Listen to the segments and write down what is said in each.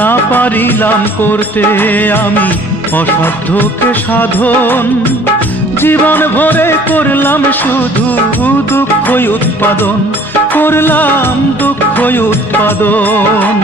না পারিলাম করতে আমি অসাধ্যকে সাধন। জীবন ভরে করলাম শুধু দুঃখই উৎপাদন, করলাম দুঃখই উৎপাদন।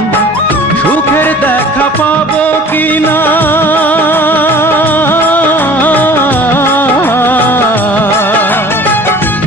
সুখের দেখা পাবো কিনা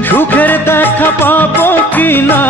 সুখের দেখা পাবো কিনা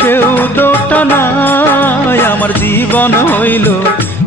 সেও তো নাই। আমার জীবন হইল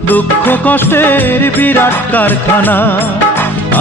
দুঃখ কষ্টের বিরাট কারখানা,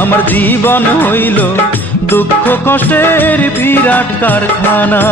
আমার জীবন হইল দুঃখ কষ্টের বিরাট কারখানা।